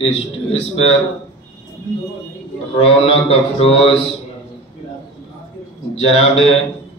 اس پر رونق افروز جناب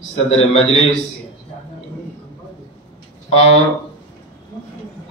صدر مجلس اور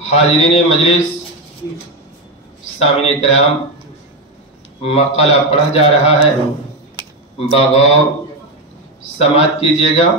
حاضرین مجلس سامعین کرام، مقالہ پڑھا جا رہا ہے، بغور سماعت کیجیے گا۔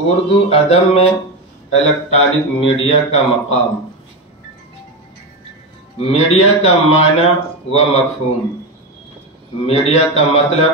اردو ادب میں الیکٹرانک میڈیا کا مقام، میڈیا کا معنی و مفہوم۔ میڈیا کا مطلب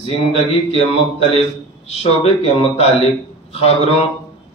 زندگی کے مختلف شعبے کے متعلق خبروں،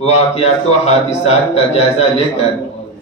واقعات و حادثات کا جائزہ لے کر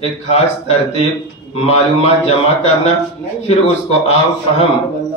ایک خاص ترتیب معلومات جمع کرنا، پھر اس کو عام فہم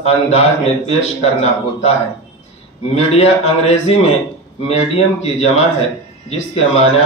انداز میں پیش کرنا ہوتا ہے۔ میڈیا انگریزی میں میڈیم کی جمع ہے، جس کے معنی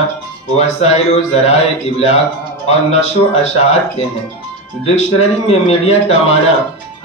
وسائل و ذرائع ابلاغ اور نشر و اشاعت کے ہیں۔ ڈکشنری میں میڈیا کا معنی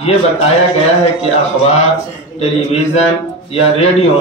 یہ بتایا گیا ہے کہ اخبار، ٹیلی ویژن یا ریڈیو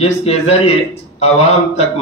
جس کے ذریعے عوام تک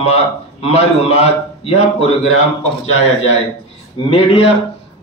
معلومات یا پروگرام پہنچایا جائے۔ میڈیا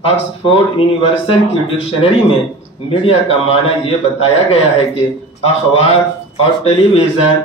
آکسفورڈ یونیورسل کی ڈکشنری میں میڈیا کا معنی یہ بتایا گیا ہے کہ اخبار اور ٹیلی ویژن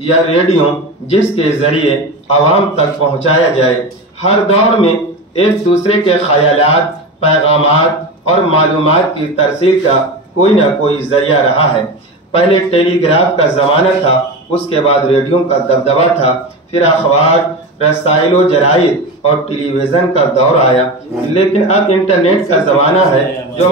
یا ریڈیو جس کے ذریعے عوام تک پہنچایا جائے۔ ہر دور میں ایک دوسرے کے خیالات، پیغامات اور معلومات کی ترسیل کا کوئی نہ کوئی ذریعہ رہا ہے۔ پہلے ٹیلی گراف کا زمانہ تھا، اس کے بعد ریڈیو کا دبدبہ تھا، پھر اخبار، رسائل و جرائد اور ٹیلی ویژن کا دور آیا، لیکن اب انٹرنیٹ کا زمانہ ہے جو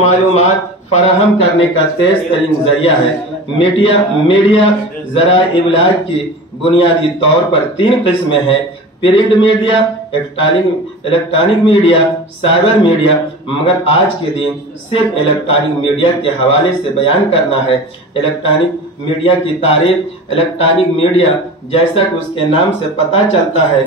معلومات فراہم کرنے کا تیز ترین ذریعہ ہے۔ میڈیا ذرائع ابلاغ کی بنیادی طور پر 3 قسمیں ہیں: print media, electronic media, cyber media. مگر آج کے دن صرف الیکٹرانک میڈیا کے حوالے سے بیان کرنا ہے۔ الیکٹرانک میڈیا کی تعریف: الیکٹرانک میڈیا جیسا کہ اس کے نام سے پتہ چلتا ہے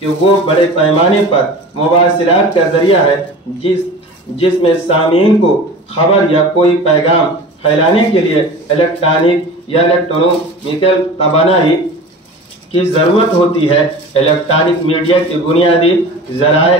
کہ وہ بڑے پیمانے پر مواصلات کا ذریعہ ہے جس میں سامعین کو خبر یا کوئی پیغام پھیلانے کے لیے الیکٹرانک یا الیکٹرونیکل توانائی کی ضرورت ہوتی ہے۔ الیکٹرانک میڈیا کے بنیادی ذرائع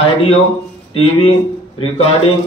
audio, T V, recording,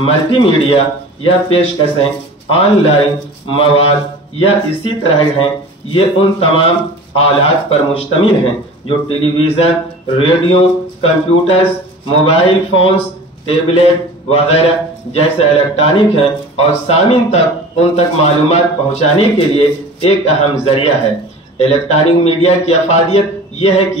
multi media یا پیشکشیں، آن لائن مواد یا اسی طرح ہیں۔ یہ ان تمام آلات پر مشتمل ہیں جو television, radio, computers, mobile phones, tablet وغیرہ جیسے الیکٹرانک ہیں اور سامعین تک ان تک معلومات پہنچانے کے لیے ایک اہم ذریعہ ہے۔ الیکٹرانک میڈیا کی افادیت یہ ہے کہ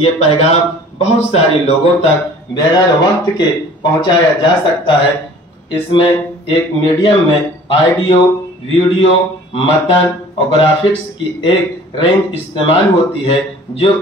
یہ پیغام بہت سارے لوگوں تک بغیر وقت کے پہنچایا جا سکتا ہے۔ اس میں ایک میڈیم میں آڈیو، ویڈیو، متن اور گرافکس کی ایک رینج استعمال ہوتی ہے جو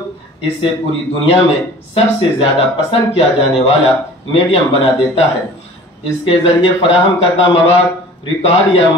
اسے پوری دنیا میں سب سے زیادہ پسند کیا جانے والا میڈیم بنا دیتا ہے۔ اس کے ذریعے فراہم کردہ مواد، ریکارڈ یا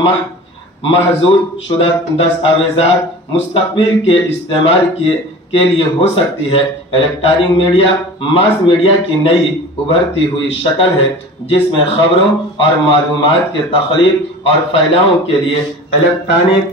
محفوظ شدہ دستاویزات مستقبل کے استعمال کے لیے ہو سکتی ہے۔ الیکٹرانک میڈیا ماس میڈیا کی نئی ابھرتی ہوئی شکل ہے جس میں خبروں اور معلومات کے تخلیق اور پھیلاؤ کے لیے الیکٹرانک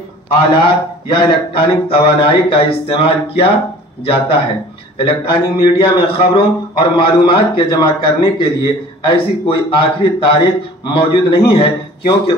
آلات یا الیکٹرانک توانائی کا استعمال کیا جاتا ہے۔ الیکٹرانک میڈیا میں خبروں اور معلومات کے جمع کرنے کے لیے ایسی کوئی آخری تاریخ موجود نہیں ہے، کیونکہ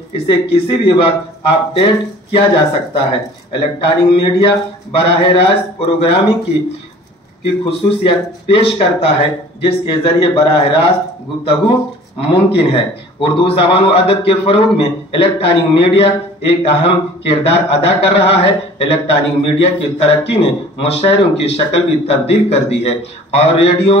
اسے کسی بھی وقت اپ ڈیٹ کیا جا سکتا ہے۔ الیکٹرانک میڈیا براہ راست پروگرامنگ کی خصوصیت پیش کرتا ہے جس کے ذریعے براہ راست گفتگو ممکن ہے۔ اردو زبان و ادب کے فروغ میں الیکٹرانک میڈیا ایک اہم کردار ادا کر رہا ہے۔ الیکٹرانک میڈیا کی ترقی نے مشاعروں کی شکل بھی تبدیل کر دی ہے اور ریڈیو،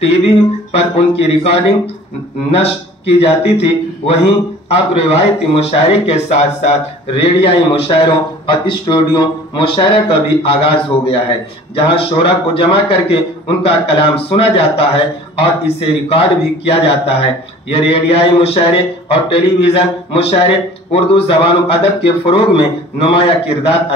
ٹی وی پر ان کی ریکارڈنگ نشر کی جاتی تھی، وہیں اب روایتی مشاعرے کے ساتھ ساتھ ریڈیائی مشاعروں اور اسٹوڈیو مشاعرہ کا بھی آغاز ہو گیا ہے، جہاں شعراء کو جمع کر کے ان کا کلام سنا جاتا ہے اور اسے ریکارڈ بھی کیا جاتا ہے۔ یہ ریڈیائی مشاعرے اور ٹیلی ویژن مشاعرے اردو زبان و ادب کے فروغ میں نمایاں کردار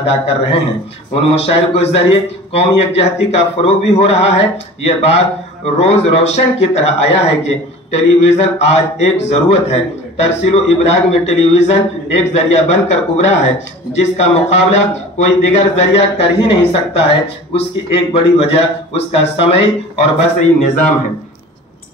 ادا کر رہے ہیں۔ ان مشاعروں کے ذریعے قومی یکجہتی کا فروغ بھی ہو رہا ہے۔ یہ بات روز روشن کی طرح آیا ہے کہ ٹیلی ویژن آج ایک ضرورت ہے۔ ترسیل و ابلاغ میں ٹیلی ویژن ایک ذریعہ بن کر ابھرا ہے جس کا مقابلہ کوئی دیگر ذریعہ کر ہی نہیں سکتا ہے۔ اس کی ایک بڑی وجہ اس کا سمعی اور بصری نظام ہے۔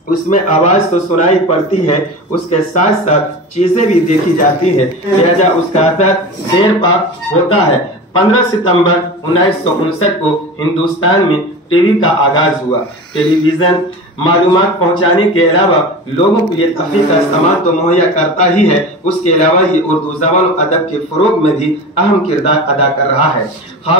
उसमें आवाज तो सुनाई पड़ती है, उसके साथ साथ चीजें भी देखी जाती है, लिहाजा उसका असर देर पा होता है। 15 सितंबर 1959 को हिंदुस्तान में टीवी का आगाज हुआ। टेलीविजन मालूमात पहुंचाने के अलावा लोगों को ये तफरीह का सामान तो मुहैया करता ही है, उसके अलावा ये उर्दू ज़बान और अदब के फरोग में भी अहम किरदार अदा कर रहा है। हाँ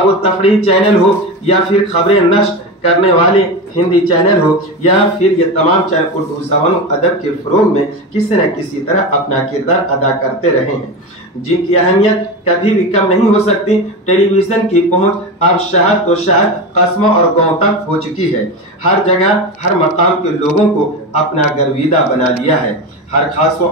वो तफरीह चैनल हो या फिर खबरें नश्र करने वाले हिंदी चैनल हो या फिर ये तमाम चैनल उर्दू ज़बान और अदब के फरोग में किसी न किसी तरह अपना किरदार अदा करते रहे हैं, जिनकी अहमियत कभी भी कम नहीं हो सकती। टेलीविजन की पहुंच अब शहर तो शहर, कस्बों और गांव तक हो चुकी है। हर जगह हर मकाम के लोगों को अपना गर्विदा बना लिया है। हर खास व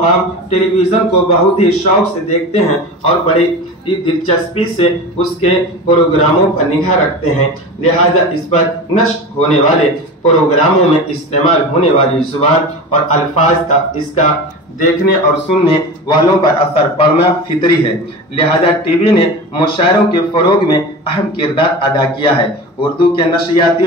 आम टेलीविजन को बहुत ही शौक से देखते हैं और बड़ी दिलचस्पी से उसके प्रोग्रामों पर निगाह रखते हैं। लिहाजा इस पर नश्र होने वाले प्रोग्रामों में इस्तेमाल होने वाली जुबान और अल्फाज का इसका देखने और सुनने वालों पर असर पड़ना फितरी है। लिहाजा टीवी ने मुशायरों के फरोग में अहम किरदार अदा किया है। उर्दू के नशरियाती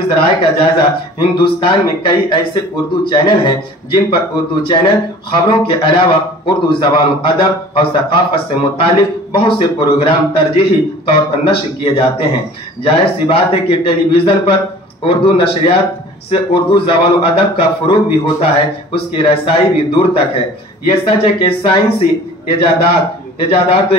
ज़राए का जायजा। हिंदुस्तान में कई ऐसे उर्दू चैनल हैं जिन पर उर्दू चैनल खबरों के अलावा उर्दू ज़बान अदब और सकाफत से मुतालिक बहुत से प्रोग्राम तरजीही तौर पर नश्र किए जाते हैं। जाहिर सी बात है कि टेलीविजन पर उर्दू नशरियात से उर्दू ज़बान और अदब का फरोग भी होता है, उसकी रसाई भी दूर तक है। ये सच है कि साइंसी इजादात और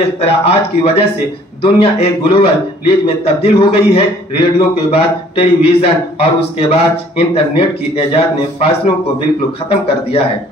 इख्तिराआत की वजह से दुनिया एक ग्लोबल विलेज में तब्दील हो गई है। रेडियो के बाद टेलीविजन और उसके बाद इंटरनेट की इजाद ने फासलों को बिल्कुल खत्म कर दिया है।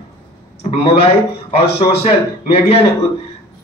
मोबाइल और सोशल मीडिया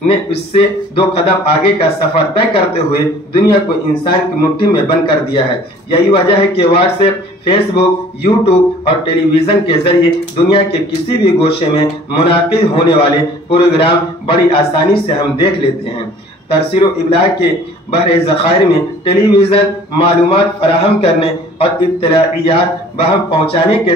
ने उससे 2 कदम आगे का सफर तय करते हुए दुनिया को इंसान की मुट्ठी में बंद कर दिया है। यही वजह है कि व्हाट्सएप, फेसबुक, यूट्यूब और टेलीविजन के जरिए दुनिया के किसी भी गोशे में मुनाकिद होने वाले प्रोग्राम बड़ी आसानी से हम देख लेते हैं। तरसीरो इब्लाग के बहरे ज़खायर में टेलीविजन मालूमात फराहम करने और इत्तलाइयात बहम पहुँचाने के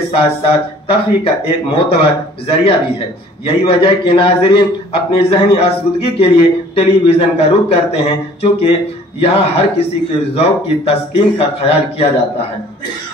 साथ साथ तफरीह का एक मोतबर जरिया भी है। यही वजह है कि नाज़रीन अपनी ज़हनी आसूदगी के लिए टेलीविजन का रुख करते हैं, चूँकि यहाँ हर किसी के ज़ौक़ की तस्कीन का ख्याल किया जाता है।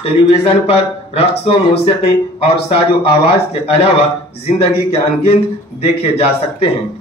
टेलीविजन पर रक़्स व मौसीक़ी और साजो आवाज़ के अलावा जिंदगी के अनगिनत देखे जा सकते हैं।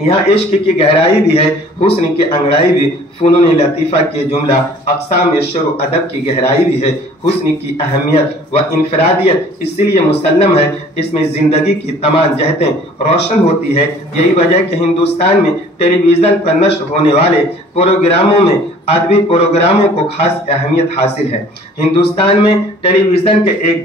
यहाँ इश्क की गहराई भी है, हुस्न की अंगड़ाई भी, फ़नून लतीफ़ा के जुमला अक़साम शेर व अदब की गहराई भी है। हुस्न की अहमियत व इनफरादियत इसलिए मुसल्लम है, इसमें ज़िंदगी की तमाम जहतें रोशन होती है। यही वजह कि हिंदुस्तान में टेलीविज़न पर नश्र होने वाले प्रोग्रामों में अदबी प्रोग्रामों को खास अहमियत हासिल है। हिंदुस्तान में टेलीविज़न के एक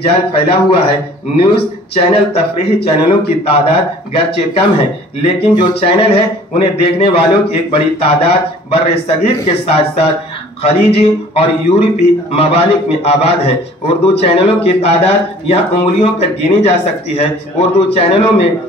जाल फैला हुआ है। न्यूज़ चैनल, तफरीही चैनलों की तादाद गर्चे कम है, लेकिन जो चैनल है उन्हें देखने वालों की एक बड़ी तादाद बर्रे सगीर के साथ साथ खलीजी और यूरोपी ममालिक में आबाद है। उर्दू चैनलों की तादाद यहाँ उंगलियों पर गिनी जा सकती है। उर्दू चैनलों में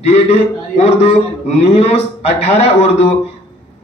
DD Urdu, news 18 Urdu,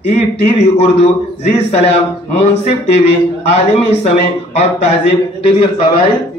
TV Urdu, Zee Salaam, Munsif TV, आलमी समय और तहजीब टीवी क़वाइद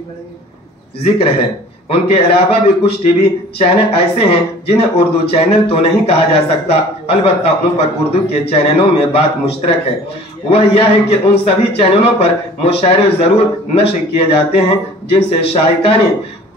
जिक्र है। उनके अलावा भी कुछ टीवी चैनल ऐसे हैं जिन्हें उर्दू चैनल तो नहीं कहा जा सकता, अलबत्ता उन पर उर्दू के चैनलों में बात मुश्तरक है। वह यह है कि उन सभी चैनलों पर मुशायरे जरूर नश्र किए जाते हैं जिनसे शायकाने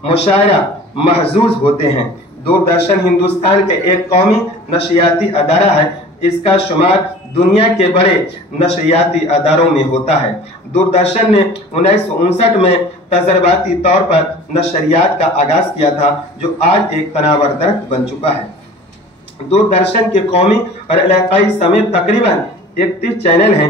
मुशायरा महजूज होते हैं। दूरदर्शन हिंदुस्तान के एक कौमी नशरियाती अदारा है। इसका शुमार दुनिया के बड़े नशरियाती अदारों में होता है। दूरदर्शन ने 1959 में तजर्बाती तौर पर नशरियात का आगाज किया था, जो आज एक तनावर दरख्त बन चुका है। दूरदर्शन के कौमी और इलाकाई समेत तकरीबन 31 चैनल हैं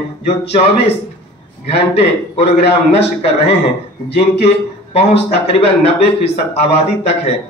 जो 24 घंटे प्रोग्राम नश्र कर रहे हैं, जिनकी पहुंच तकरीबन 90% आबादी तक है।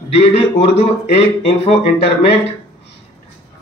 डीडी उर्दू एक इंफो इंटरमेट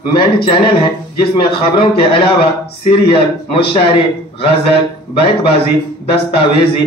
चैनल है जिसमें खबरों के अलावा सीरियल, मुशायरे, गजल, बैतबाजी, दस्तावेजी,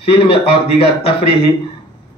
फिल्म और दीगर तफरीही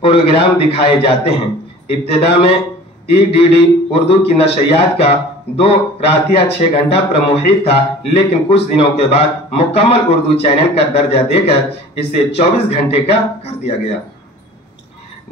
प्रोग्राम दिखाए जाते हैं। इब्तिदा में डीडी उर्दू की नशरियात का 2 रातिया 6 घंटा प्रमोहित था, लेकिन कुछ दिनों के बाद मुकम्मल उर्दू चैनल का दर्जा देकर इसे 24 घंटे का कर दिया गया।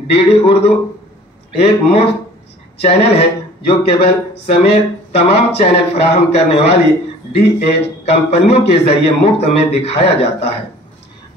डीडी उर्दू एक मुफ्त चैनल है जो केबल समेत तमाम चैनल फराहम करने वाली डीएच कंपनियों के जरिए मुफ्त में दिखाया जाता है।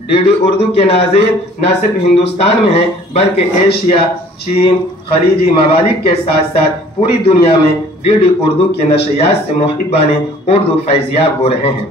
DD उर्दू के नाज़रीन न सिर्फ हिंदुस्तान में हैं बल्कि एशिया, चीन, खलीजी ममालिक के साथ साथ पूरी दुनिया में DD उर्दू के नशरियात से मुहिब्बाने उर्दू फैज़याब हो रहे हैं।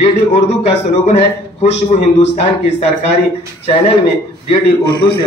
DD उर्दू का स्लोगन है खुशबू। हिंदुस्तान की सरकारी चैनल में DD उर्दू से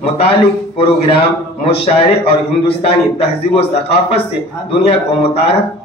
मुतालिक प्रोग्राम, मुशायरे और हिंदुस्तानी तहजीब व सकाफत से दुनिया को मुतारफ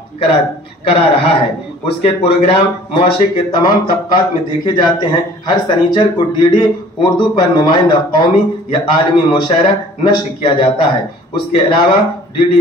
करा रहा है। उसके प्रोग्राम मुआशरे के तमाम तबकात में देखे जाते हैं। हर शनिचर को DD उर्दू पर नुमाइंदा कौमी या आलमी मुशायरा नश्र किया जाता है। उसके अलावा DD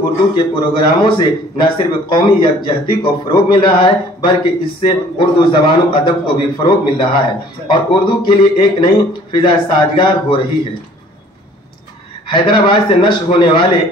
उर्दू के प्रोग्रामों से न सिर्फ कौमी यकजहती को फरोग मिल रहा है बल्कि इससे उर्दू ज़बान व अदब को भी फरोग मिल रहा है और उर्दू के लिए एक नई फिजा साजगार हो रही है। हैदराबाद से नश्र होने वाले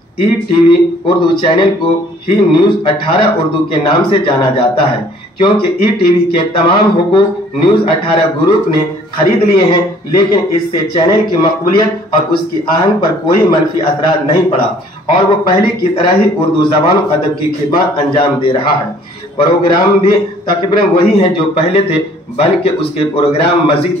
ETV उर्दू चैनल को ही न्यूज़ 18 उर्दू के नाम से जाना जाता है क्योंकि ETV के तमाम हुकूक न्यूज़ 18 ग्रुप ने खरीद लिए हैं, लेकिन इससे चैनल की मकबूलियत और उसकी आहंग पर कोई मनफी असरात नहीं पड़ा और वो पहले की तरह ही उर्दू ज़बान और अदब की खिदमत अंजाम दे रहा है। प्रोग्राम भी तकरीबन वही हैं जो पहले थे, बल्कि उसके प्रोग्राम मजीद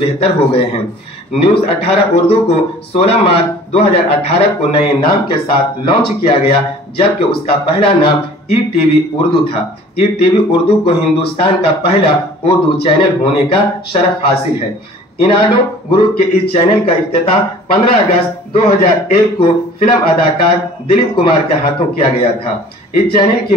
बेहतर हो गए हैं। न्यूज़ 18 उर्दू को 16 मार्च 2018 को नए नाम के साथ लॉन्च किया गया, जबकि उसका पहला नाम ETV उर्दू था। ETV उर्दू को हिंदुस्तान का पहला उर्दू चैनल होने का शरफ हासिल है। इनाडो ग्रुप के इस चैनल का इफ्तिताह 15 अगस्त 2001 को फिल्म अदाकार दिलीप कुमार के हाथों किया गया था। इस चैनल की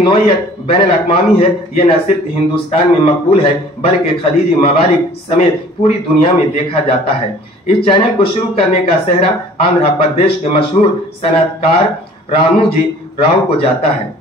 नौइयत बैनुल-अक़वामी है। ये न सिर्फ हिंदुस्तान में मकबूल है बल्कि खलीजी ममालिक समेत पूरी दुनिया में देखा जाता है। इस चैनल को शुरू करने का सेहरा आंध्र प्रदेश के मशहूर सनअतकार रामूजी राव को जाता है।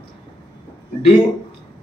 डी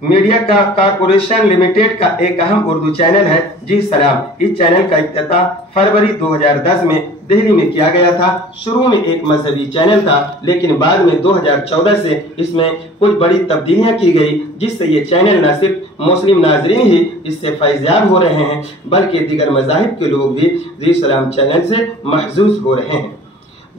मीडिया का कॉर्पोरेशन लिमिटेड का एक अहम उर्दू चैनल है जी सलाम। इस चैनल का इफ्तिताह फरवरी 2010 में दिल्ली में किया गया था। शुरू में एक मजहबी चैनल था, लेकिन बाद में 2014 से इसमें कुछ बड़ी तब्दीलियां की गई, जिससे ये चैनल न सिर्फ मुस्लिम नाजरीन ही इससे फैज़याब हो रहे हैं बल्कि दीगर मज़ाहिब के लोग भी जी सलाम चैनल से महजूज हो रहे हैं,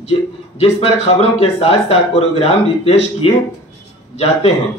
जिस पर खबरों के साथ साथ प्रोग्राम भी पेश किए जाते हैं।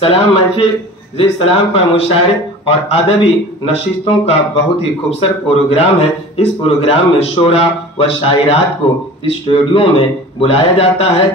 सलाम महफिल जी सलाम पर मुशायरे और अदबी नशिस्तों का बहुत ही खूबसूरत प्रोग्राम है। इस प्रोग्राम में शोरा व शायरात को स्टूडियो में बुलाया जाता है।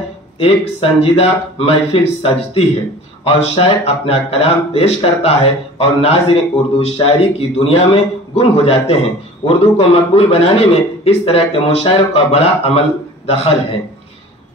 एक संजीदा महफिल सजती है और शायर अपना कलाम पेश करता है और नाज़रीन उर्दू शायरी की दुनिया में गुम हो जाते हैं। उर्दू को मकबूल बनाने में इस तरह के मुशायरों का बड़ा अमल दखल है।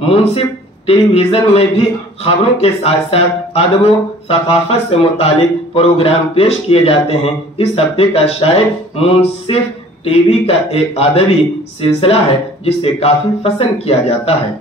मुंसिफ टेलीविजन में भी खबरों के साथ साथ अदब व सकाफत से मुतालिक प्रोग्राम पेश किए जाते हैं। इस हफ्ते का शायर मुंसिफ टीवी का एक अदबी सिलसिला है जिसे काफी पसंद किया जाता है।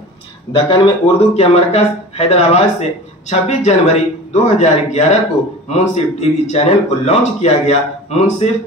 दक्कन में उर्दू के मरकज हैदराबाद से 26 जनवरी 2011 को मुंसिफ टीवी चैनल को लॉन्च किया गया। मुंसिफ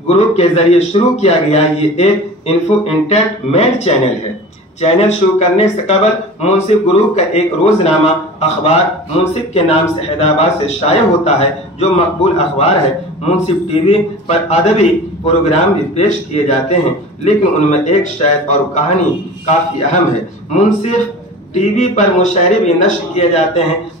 ग्रुप के जरिए शुरू किया गया ये एक इंफोटेनमेंट चैनल है। चैनल शुरू करने से कबल मुंसिफ ग्रुप का एक रोजनामा अखबार मुंसिफ के नाम से हैदराबाद से शाये होता है, जो मकबूल अखबार है। मुंसिफ टीवी पर अदबी प्रोग्राम भी पेश किए जाते हैं, लेकिन उनमें एक शायर और कहानी काफी अहम है। मुंसिफ टीवी पर मुशायरे भी नश्र किए जाते हैं।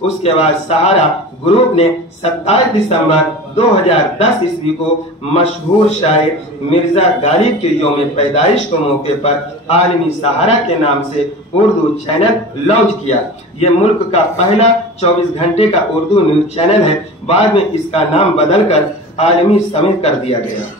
उसके बाद सहारा ग्रुप ने 27 दिसंबर 2010 ईस्वी को मशहूर शायर मिर्जा गालिब के यौम पैदाइश के मौके पर आलमी सहारा के नाम से उर्दू चैनल लॉन्च किया। ये मुल्क का पहला 24 घंटे का उर्दू न्यूज चैनल है। बाद में इसका नाम बदलकर आलमी समेत कर दिया गया।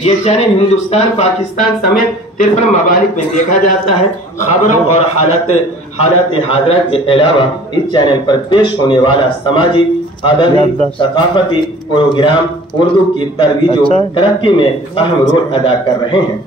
ये चैनल हिंदुस्तान, पाकिस्तान समेत 53 ममालिक में देखा जाता है। खबरों और हालत हाजरा के अलावा इस चैनल पर पेश होने वाला समाजी, अदबी, सकाफती प्रोग्राम उर्दू की तरवीज और तरक्की में अहम रोल अदा कर रहे हैं।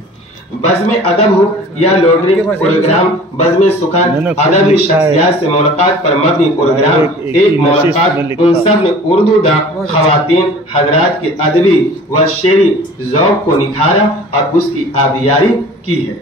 बज़्म अदब हो या लॉटरी प्रोग्राम, बज़्म सुखान अदबी शख्सियत से मुलाकात पर मबनी प्रोग्राम, एक मुलाकात उन सब में उर्दू दा खवातीन हजरात के अदबी व शेरी ज़ौक़ को निखारा और उसकी आबियारी की है।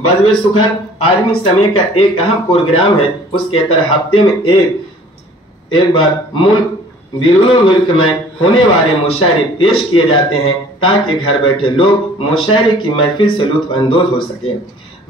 बज़्म सुखान आलमी समय का एक अहम प्रोग्राम है। उसके तरह हफ्ते में एक बार बिरूनो मुल्क में होने वाले मुशायरे पेश किए जाते हैं ताकि घर बैठे लोग मुशायरे की महफिल से लुत्फ अंदोज हो सके।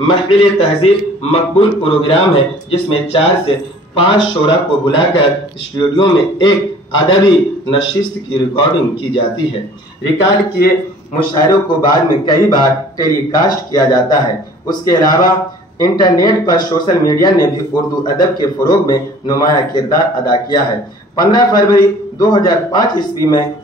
महफिल तहजीब मकबूल प्रोग्राम है जिसमें 4 से 5 शोरा को बुलाकर स्टूडियो में एक अदबी नशिस्त की रिकॉर्डिंग की जाती है। रिकॉर्ड किए मुशायरों को बाद में कई बार टेलीकास्ट किया जाता है। उसके अलावा इंटरनेट पर सोशल मीडिया ने भी उर्दू अदब के फरोग में नुमाया किरदार अदा किया है। 15 फरवरी 2005 ईस्वी में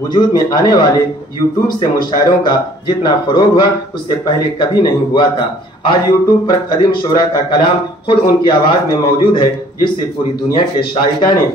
वजूद में आने वाले यूट्यूब से मुशायरों का जितना फरोग हुआ उससे पहले कभी नहीं हुआ था। आज यूट्यूब पर कदीम शोरा का कलाम खुद उनकी आवाज में मौजूद है, जिससे पूरी दुनिया के शायकाने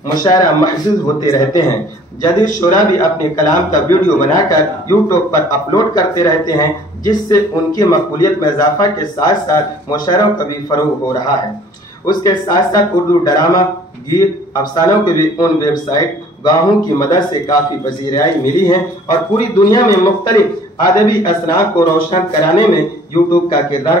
मुशायरा महसूस होते रहते हैं। जदीद शोरा भी अपने कलाम का वीडियो बनाकर यूट्यूब पर अपलोड करते रहते हैं, जिससे उनकी मकबूलियत में इजाफा के साथ साथ मुशायरों का भी फरोग हो रहा है। उसके साथ साथ उर्दू ड्रामा, गीत, अफसानों के भी उन वेबसाइट गाहों की मदद से काफी पजीराई मिली है और पूरी दुनिया में मुख्तलिफ अदबी असनाद को रोशन कराने में यूट्यूब का किरदार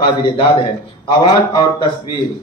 काबिल दाद है। आवाज और तस्वीर,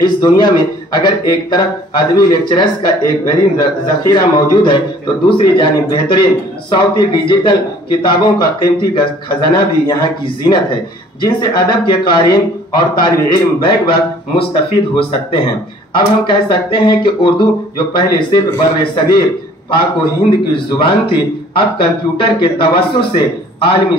इस दुनिया में अगर एक तरफ अदबी लेक्चरर्स का एक बेहतरीन जखीरा मौजूद है तो दूसरी जानिब बेहतरीन सौती डिजिटल किताबों का कीमती खजाना भी यहाँ की जीनत है, जिनसे अदब के कारीन और तालिब इल्म बैक वक्त मुस्तफीद हो सकते हैं। अब हम कह सकते हैं कि उर्दू जो पहले सिर्फ बर्रे सगीर पाक व हिंद की जुबान थी, अब कंप्यूटर के तवस्सुत से आलमी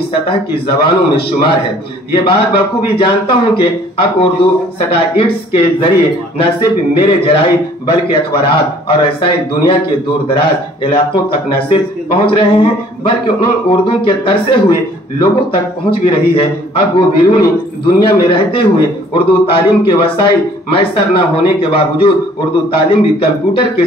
सतह की जबानों में शुमार है। ये बात बखूबी जानता हूँ कि अब उर्दू सैटेलाइट्स के जरिए न सिर्फ मेरे जराइद बल्कि अखबारात और रसायल दुनिया के दूर दराज इलाकों तक न सिर्फ पहुँच रहे हैं बल्कि उन उर्दू के तरसे हुए लोगों तक पहुँच भी रही है। अब वो बैरूनी दुनिया में रहते हुए उर्दू तालीम के वसाइल मैसर न होने के बावजूद उर्दू तालीम भी कंप्यूटर के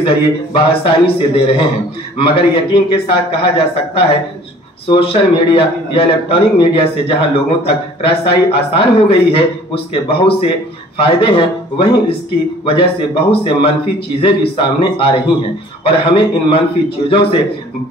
जरिए बआसानी से दे रहे हैं। मगर यकीन के साथ कहा जा सकता है सोशल मीडिया या इलेक्ट्रॉनिक मीडिया से जहां लोगों तक रसाई आसान हो गई है उसके बहुत से फायदे हैं, वहीं इसकी वजह से बहुत से मनफी चीजें भी सामने आ रही हैं और हमें इन मनफी चीजों से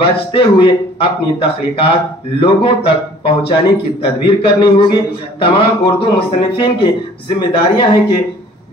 बचते हुए अपनी तख्लीकात लोगों तक पहुंचाने की तदबीर करनी होगी। तमाम उर्दू मुसन्निफीन की जिम्मेदारियां हैं कि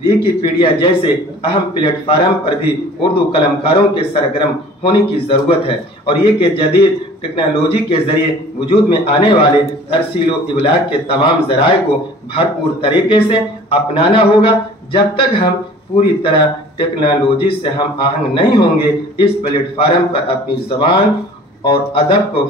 विकिपीडिया जैसे अहम प्लेटफार्म पर भी उर्दू कलमकारों के सरगर्म होने की जरूरत है और ये कि जदीद टेक्नोलॉजी के जरिए वजूद में आने वाले तरसील व इबलाग के तमाम जराए को भरपूर तरीके से अपनाना होगा। जब तक हम पूरी तरह टेक्नोलॉजी से हम आहंग नहीं होंगे, इस प्लेटफार्म पर अपनी जबान और अदब को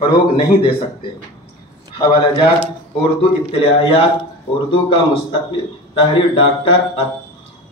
फरोग नहीं दे सकते। हवाला जात उर्दू इत्तलायात, उर्दू का मुस्तक़बिल, तहरीर डॉक्टर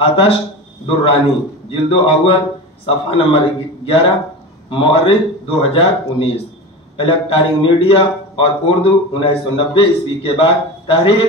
आतश दुर्रानी, जिल्दो अव्वल, सफ़ा नंबर 11, मौर्रिख 2019। इलेक्ट्रॉनिक मीडिया और उर्दू 1990 ईस्वी के बाद, तहरीर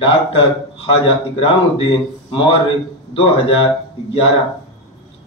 डॉक्टर ख्वाजा इकरामुद्दीन, मौर्रिख 2011।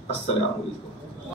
अस्सलाम वालेकुम।